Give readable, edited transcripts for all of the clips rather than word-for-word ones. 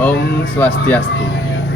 Om Swastiastu.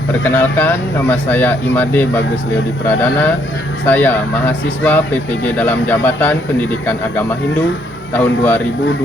Perkenalkan, nama saya Imade Bagus Leodi Pradana. Saya mahasiswa PPG dalam Jabatan Pendidikan Agama Hindu tahun 2025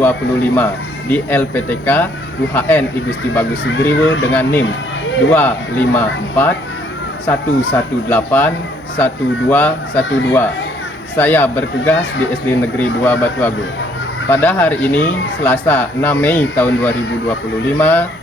di LPTK UHN I Gusti Bagus Sugriwo dengan NIM 254 118 1212. Saya bertugas di SD Negeri 2 Batuago. Pada hari ini, Selasa 6 Mei tahun 2025,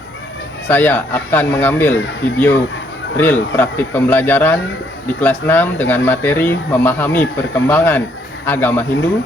saya akan mengambil video real praktik pembelajaran di kelas 6 dengan materi memahami perkembangan agama Hindu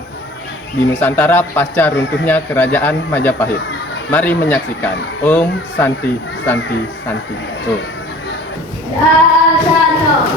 di Nusantara pasca runtuhnya Kerajaan Majapahit. Mari menyaksikan. Om Santi Santi Santi. Om. Dasano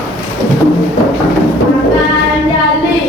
akan jadi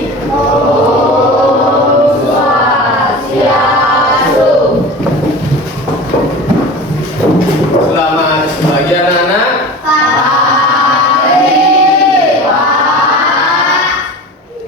Selamat pagi anak-anak.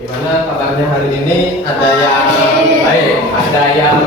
Gimana kabarnya hari ini? Ada yang baik, ada yang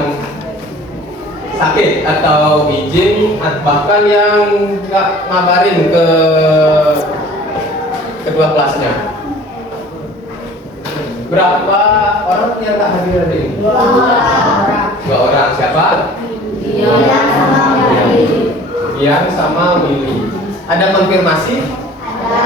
sakit atau izin, bahkan yang nggak ngabarin ke kedua kelasnya. Berapa orang yang tak hadir hari ini? Dua orang. Siapa? Ian sama Willy. Ada konfirmasi? Ada.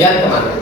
Ian kemana?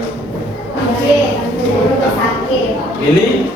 Willy?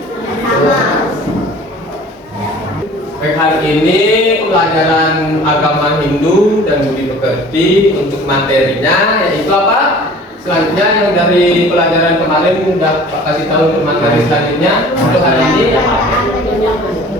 Baik, hari ini pelajaran agama Hindu dan budi pekerti untuk materinya yaitu apa? Selanjutnya yang dari pelajaran kemarin udah Pak kasih tahu untuk materi selanjutnya untuk hari ini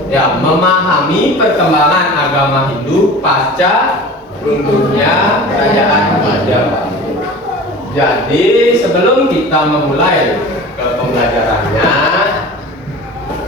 ya, memahami perkembangan agama Hindu pasca runtuhnya Kerajaan Majapahit. Jadi sebelum kita memulai ke pembelajarannya,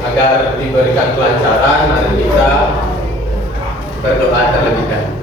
agar diberikan kelancaran, mari kita berdoa terlebih dahulu.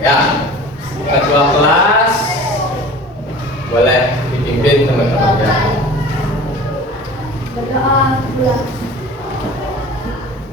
Ya, ketua kelas boleh dipimpin teman-teman. berdoa bulan.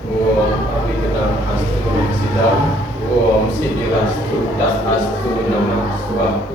Om Abhidhamma Astu Sidam, Om Sidirastu Das Astu Nama Swaha.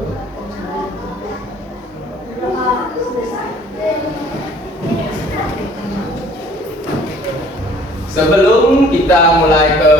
Berdoa selesai. Sebelum kita mulai ke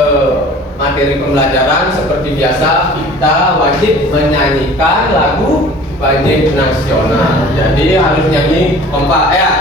materi pembelajaran, seperti biasa kita wajib menyanyikan lagu wajib nasional. Jadi harus nyanyi kompak ya.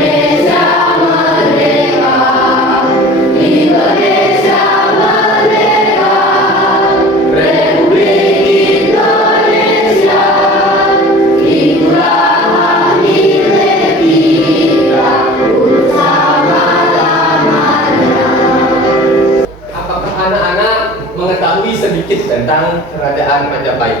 Sedikit tentang Kerajaan Majapahit.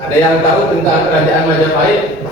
Ada yang tahu tentang Kerajaan Majapahit?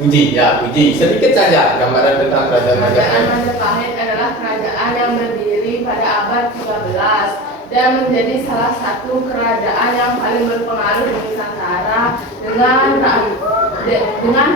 Uji, ya, uji. Sedikit saja gambaran tentang Kerajaan Majapahit. Kerajaan Majapahit adalah kerajaan yang berdiri pada abad 13 dan menjadi salah satu kerajaan yang paling berpengaruh di Nusantara dengan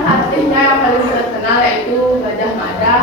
patihnya yang paling terkenal yaitu Gajah Mada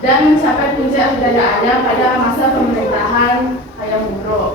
dan mencapai puncak kerajaannya pada masa pemerintahan Hayam Wuruk.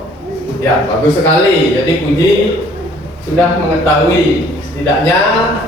Ya, bagus sekali. Jadi Puji sudah mengetahui setidaknya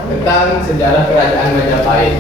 tentang sejarah Kerajaan Majapahit.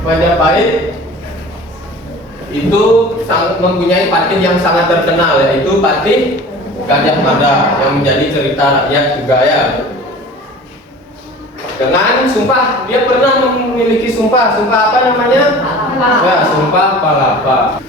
Majapahit itu mempunyai patih yang sangat terkenal, yaitu patih Gajah Mada yang menjadi cerita rakyat juga ya. Dengan sumpah, dia pernah memiliki sumpah apa namanya? Ya, Sumpah Palapa.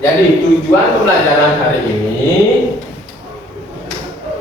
Jadi tujuan pembelajaran hari ini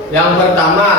yang pertama,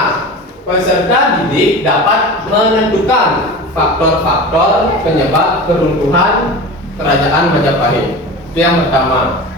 peserta didik dapat menentukan faktor-faktor penyebab keruntuhan Kerajaan Majapahit. Itu yang pertama.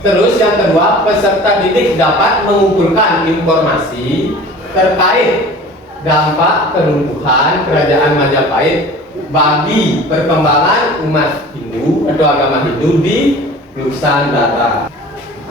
Terus yang kedua, peserta didik dapat mengumpulkan informasi terkait dampak keruntuhan Kerajaan Majapahit bagi perkembangan umat Hindu atau agama Hindu di Nusantara.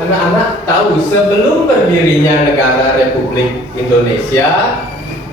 Anak-anak tahu sebelum berdirinya negara Republik Indonesia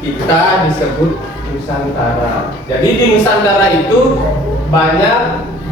kita disebut Nusantara. Jadi di Nusantara itu banyak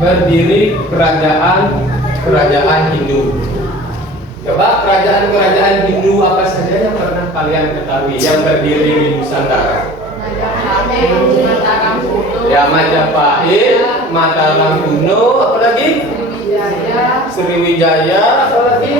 berdiri kerajaan Hindu. Coba kerajaan Hindu apa saja yang pernah kalian ketahui yang berdiri di Nusantara? Majapahit, Mataram kuno. Ya, Majapahit, Mataram kuno, apa lagi? Sriwijaya, Sriwijaya, apa lagi?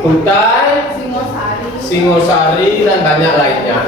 Kutai, Singosari, Singosari, dan banyak lainnya.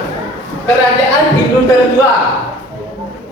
Kerajaan Hindu tertua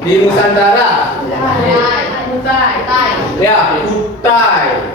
di Nusantara. Kutai.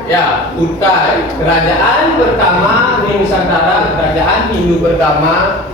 Ya, Kutai. Kerajaan pertama di Nusantara, kerajaan Hindu pertama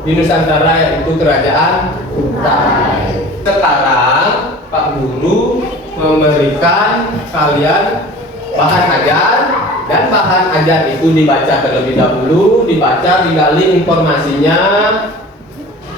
di Nusantara yaitu kerajaan Kutai. Sekarang Pak Guru memberikan kalian bahan ajar, dan bahan ajar itu dibaca terlebih dahulu, digali informasinya,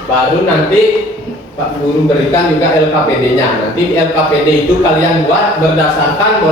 baru nanti Pak Guru berikan juga LKPD-nya. Nanti di LKPD itu kalian buat berdasarkan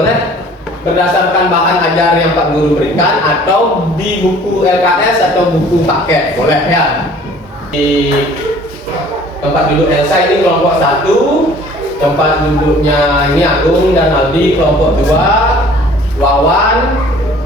bahan ajar yang Pak Guru berikan, atau di buku LKS atau buku paket, boleh ya. Di tempat duduk Elsa ini kelompok 1, tempat duduknya ini Agung dan Aldi kelompok 2, Wawan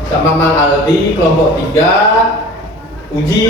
sama Mang Aldi kelompok 3, Uji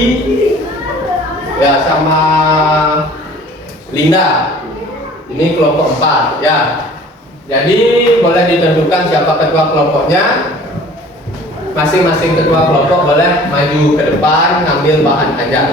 ya sama Linda ini kelompok 4 ya. Jadi boleh ditentukan siapa ketua kelompoknya. Masing-masing ketua kelompok boleh maju ke depan ngambil bahan ajar.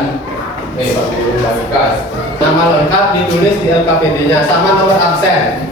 Nih Pak Guru bagikan. Nama lengkap ditulis di LKPD-nya sama nomor absen.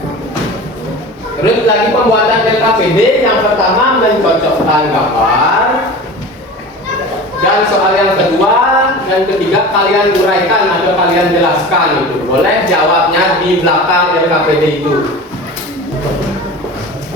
Terus lagi pembuatan LKPD yang pertama mencocokkan gambar. Dan soal yang kedua dan ketiga kalian uraikan atau kalian jelaskan itu. Boleh jawabnya di belakang LKPD itu.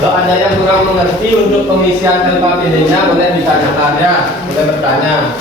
Kalau ada yang kurang mengerti untuk pengisian LKPD-nya boleh ditanyakan ya, boleh bertanya.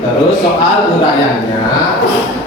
Terus soal uraiannya,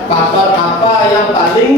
faktor apa yang paling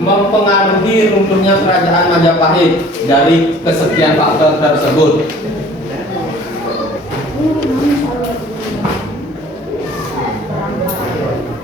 mempengaruhi runtuhnya kerajaan Majapahit dari kesekian faktor tersebut?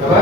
Coba.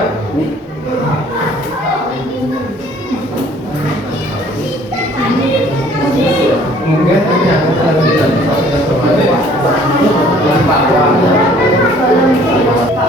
Mungkin hanya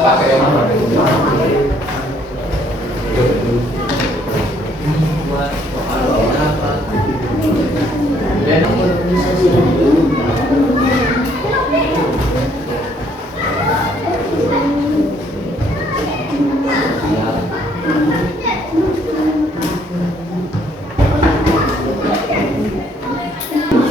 pakai yang mana?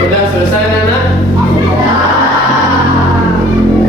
Sudah selesai Nana?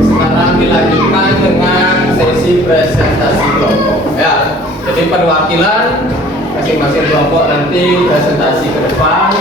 Sekarang dilanjutkan dengan sesi presentasi kelompok ya. Jadi perwakilan masing-masing kelompok nanti presentasi ke depan,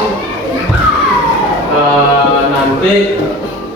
nanti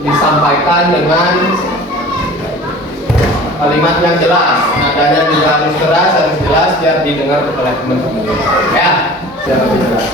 disampaikan dengan kalimat yang jelas, nadanya juga harus keras, harus jelas biar didengar oleh teman-teman ya, biar lebih jelas.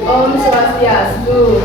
Om Swastiastu.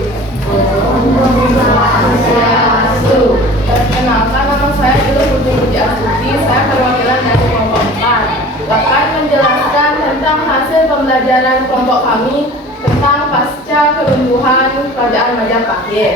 Perkenalkan, nama saya Dulu Putri Puji Astuti. Saya perwakilan dari kelompok 4. Akan menjelaskan tentang hasil pembelajaran kelompok kami tentang pasca keruntuhan Kerajaan Majapahit.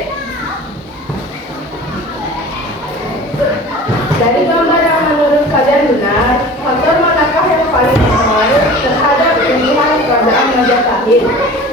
Dari gambar yang menurut kalian benar, faktor manakah yang paling berpengaruh terhadap keruntuhan Kerajaan Majapahit?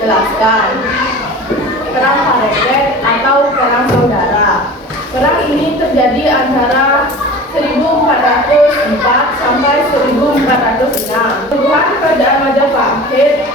Jelaskan. Perang Parekrek atau Perang Saudara. Perang ini terjadi antara 1404 sampai 1406. Kerusuhan kerajaan Majapahit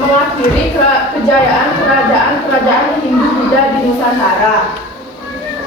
mengakhiri kejayaan kerajaan Hindu Buddha di Nusantara.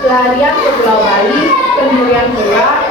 Pelarian ke Pulau Bali, pendirian pura,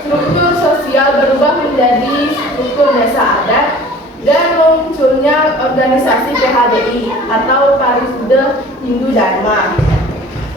struktur sosial berubah menjadi struktur desa adat, dan munculnya organisasi PHDI atau Parisude Hindu Dharma.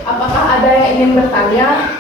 Apakah ada yang ingin bertanya?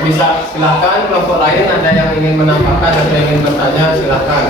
Bisa, silakan. Kelompok lain ada yang ingin menambahkan atau yang ingin bertanya, silakan.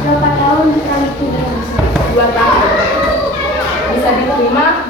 Berapa tahun kami tidak masuk? 2 tahun. Bisa diterima?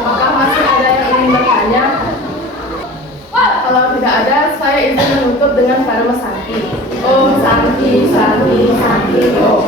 Apakah masih ada yang ingin bertanya? Kalau tidak ada, saya izin menutup dengan Parama Santi. Om Santi, Santi, Santi, Om.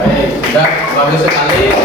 Baik, sudah bagus sekali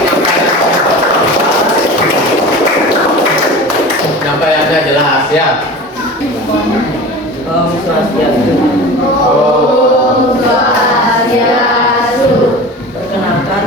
penyampaiannya jelas ya. Om Swastiastu. Oh, Perkenalkan,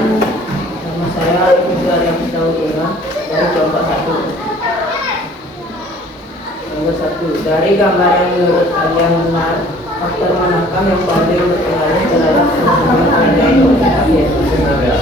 nama saya Ibu Arya Pitawira dari kelompok 1. Nomor 1. Dari gambar yang menurut kalian benar, faktor manakah yang paling berpengaruh terhadap hubungan kerajaan Majapahit? benar ya.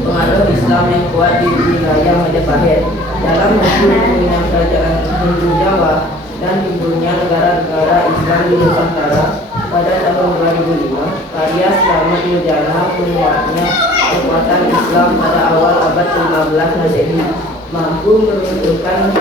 Pengaruh Islam yang kuat di wilayah Majapahit dalam menurunnya kerajaan Hindu Jawa dan timbulnya negara-negara Islam di Nusantara pada tahun 2005. Karya Slamet Nurjana menguatnya kekuatan Islam pada awal abad 15 Masehi mampu meruntuhkan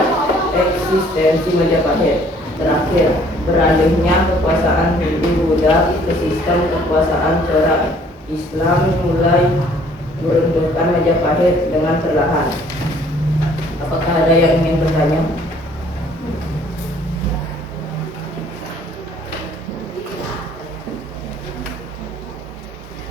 eksistensi Majapahit. Terakhir, beralihnya kekuasaan Hindu Buddha ke sistem kekuasaan corak Islam mulai meruntuhkan Majapahit dengan perlahan. Apakah ada yang ingin bertanya?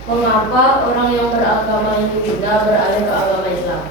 Mengapa orang yang beragama Hindu Buddha beralih ke agama Islam?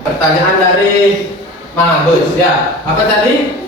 Pertanyaan dari Mang Agus ya. Apa tadi?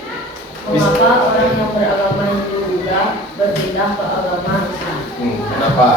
Mengapa orang yang beragama Hindu Buddha berpindah ke agama Islam? Kenapa?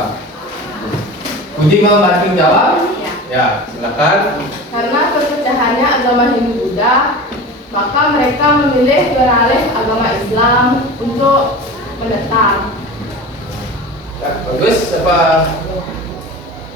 Budi mau bantu jawab? Ya, silakan. Karena perpecahannya agama Hindu Buddha, maka mereka memilih beralih agama Islam untuk menetap. Ya, bagus. Apa?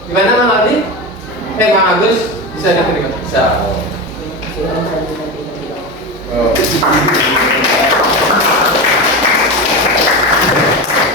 Gimana Mang Aldi? Mang Agus bisa diterima? Bisa. Silakan saja nanti. Oh.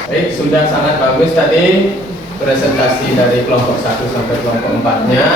Baik, sudah sangat bagus tadi presentasi dari kelompok 1 sampai kelompok 4-nya.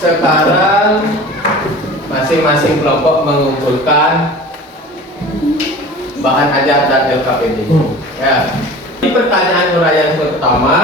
Sekarang masing-masing kelompok mengumpulkan bahan ajar dan LKPD. Ya. Di pertanyaan uraian pertama,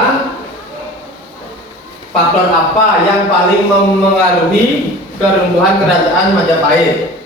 faktor apa yang paling memengaruhi keruntuhan kerajaan Majapahit?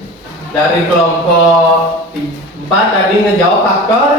Dari kelompok 4 tadi ngejawab faktor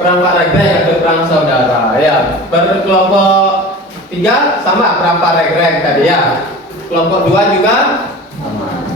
perang Parekrek atau perang saudara ya. Berkelompok 3 sama perang Parekrek tadi ya. Kelompok 2 juga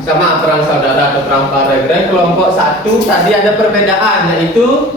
sama perang saudara atau perang Parekrek. Kelompok 1 tadi ada perbedaan, yaitu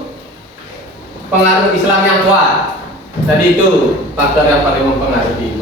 pengaruh Islam yang kuat. Tadi itu faktor yang paling mempengaruhi.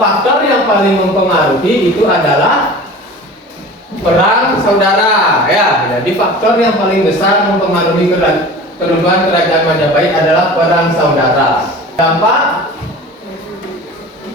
Faktor yang paling mempengaruhi itu adalah perang saudara ya. Jadi faktor yang paling besar mempengaruhi keruntuhan kerajaan Majapahit adalah perang saudara. Dampak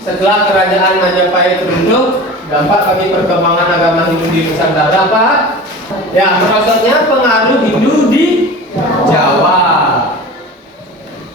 setelah kerajaan Majapahit runtuh, dampak bagi perkembangan agama Hindu di Nusantara apa? Ya, merosotnya pengaruh Hindu di Jawa.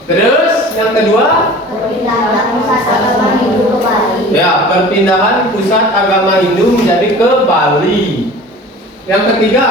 Terus yang kedua, Perpindahan pusat agama Hindu ke Bali. ya, perpindahan pusat agama Hindu menjadi ke Bali. Yang ketiga,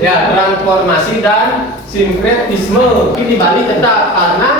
ya, transformasi dan sinkretisme. Ini di Bali tetap karena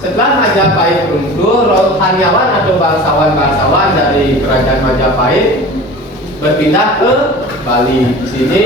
setelah Majapahit runtuh, rohaniawan atau bangsawan-bangsawan dari kerajaan Majapahit berpindah ke Bali. Di sini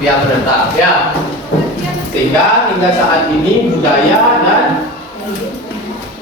dia menetap ya. Sehingga hingga saat ini budaya dan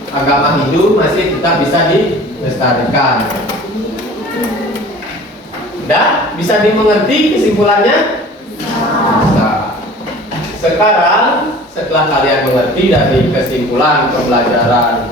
agama Hindu masih tetap bisa dilestarikan. Udah? Bisa dimengerti kesimpulannya? Nah, sekarang setelah kalian mengerti dari kesimpulan pembelajaran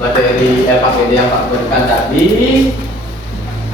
materi LKPD yang Pak berikan tadi,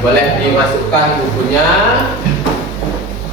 boleh dimasukkan bukunya.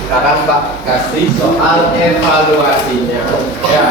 Sekarang Pak kasih soal evaluasinya. Ya.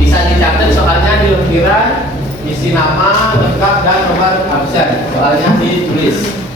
Bisa dicatat soalnya di lembaran, isi nama lengkap dan nomor absen. Soalnya ditulis.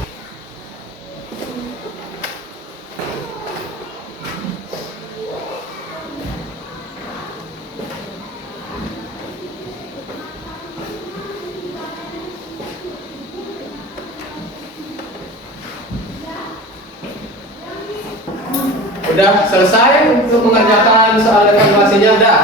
Udah selesai untuk mengerjakan soal evaluasinya? Udah?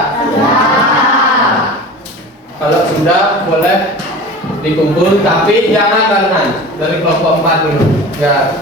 Kalau sudah boleh dikumpul, tapi jangan barengan, dari kelompok 4 dulu. Ya,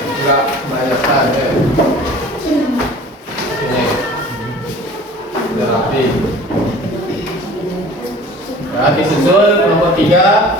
enggak banyak saja. Ini udah rapi. Ya, disusul kelompok 3.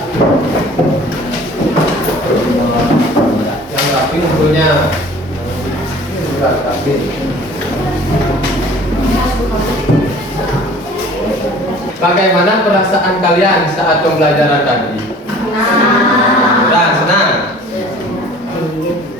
Yang rapi kumpulnya. Bagaimana perasaan kalian saat pembelajaran tadi? Senang.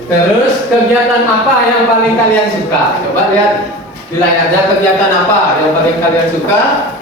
Terus kegiatan apa yang paling kalian suka? Coba lihat di layarnya, kegiatan apa yang paling kalian suka?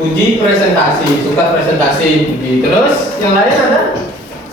Uji presentasi, suka presentasi. Terus yang lain ada?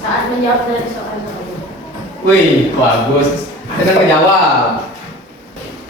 Saat menjawab dari soal. Wih, bagus. Kita menjawab.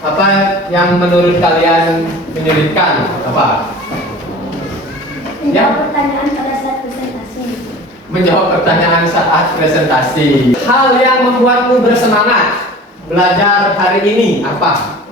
Apa yang menurut kalian menyulitkan? Apa? Menjawab pertanyaan pada saat presentasi. Menjawab pertanyaan saat presentasi. Hal yang membuatmu bersemangat belajar hari ini apa?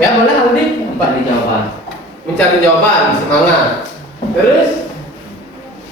Ya boleh Aldi. Mencari jawaban. Mencari jawaban, semangat. Terus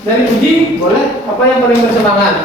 dari uji boleh. Apa yang paling bersemangat?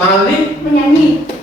Aldi?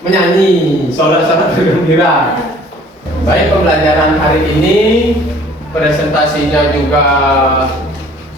Menyanyi, sorak-sorak bergembira. Baik, pembelajaran hari ini presentasinya juga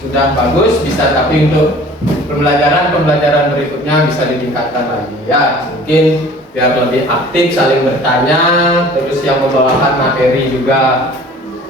sudah bagus, bisa, tapi untuk pembelajaran berikutnya bisa ditingkatkan lagi ya. Mungkin biar lebih aktif, saling bertanya, terus yang membawakan materi juga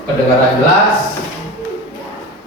kedengaran jelas,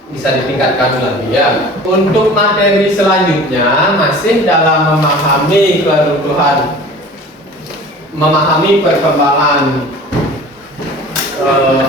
bisa ditingkatkan lagi ya. Untuk materi selanjutnya masih dalam memahami kerutuhan, memahami perkembangan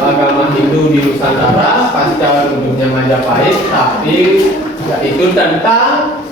agama Hindu di Nusantara pasca runtuhnya Majapahit, tapi yaitu tentang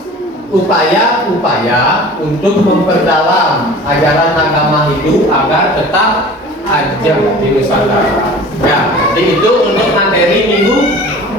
upaya-upaya untuk memperdalam ajaran agama Hindu agar tetap ada di Nusantara. Ya, jadi itu untuk materi minggu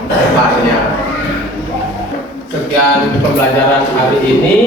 depannya. Sekian pembelajaran hari ini.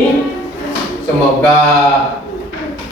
Semoga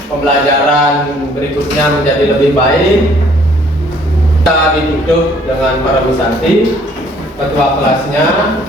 pembelajaran berikutnya menjadi lebih baik. Kita ditutup dengan para Santi, ketua kelasnya,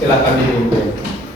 silakan dipimpin.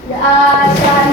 Dasar